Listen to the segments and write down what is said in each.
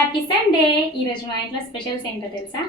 Happy Sunday. ఈరోజు మా ఇంట్లో స్పెషల్స్ ఏంటో తెలుసా?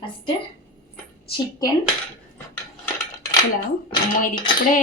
First chicken pulao. అమ్మో ఇది ఇప్పుడే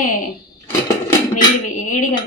వేడి వేడిగా,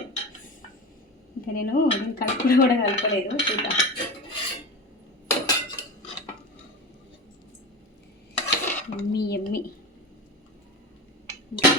ఇంకా నేను కలుపులో కూడా కలపలేదు, చూద్దాం. ఎమ్మి ఎమ్మి.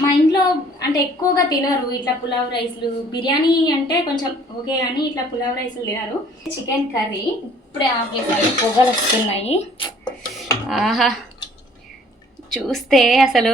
మా ఇంట్లో అంటే ఎక్కువగా తినరు ఇట్లా పులావ్ రైస్లు. బిర్యానీ అంటే కొంచెం ఓకే కానీ ఇట్లా పులావ్ రైస్లు తినరు. చికెన్ కర్రీ ఇప్పుడే ఆఫ్ చేశాను, పొగలు వస్తున్నాయి. ఆహా, చూస్తే అసలు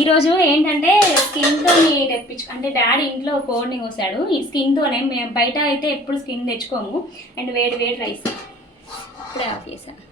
ఈరోజు ఏంటంటే స్కిన్తో తెప్పించు, అంటే డాడీ ఇంట్లో కోడిని కోసాడు. ఈ స్కిన్తోనే, మేము బయట అయితే ఎప్పుడు స్కిన్ తెచ్చుకోము. అండ్ వేడి వేడి రైస్ ఇప్పుడే ఆఫ్ చేశాను.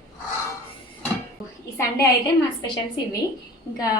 ఈ సండే అయితే మా స్పెషల్స్ ఇవి. ఇంకా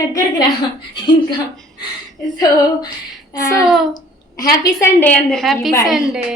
దగ్గరికి రా. ఇంకా సో హ్యాపీ సండే అందరికి. Happy Sunday.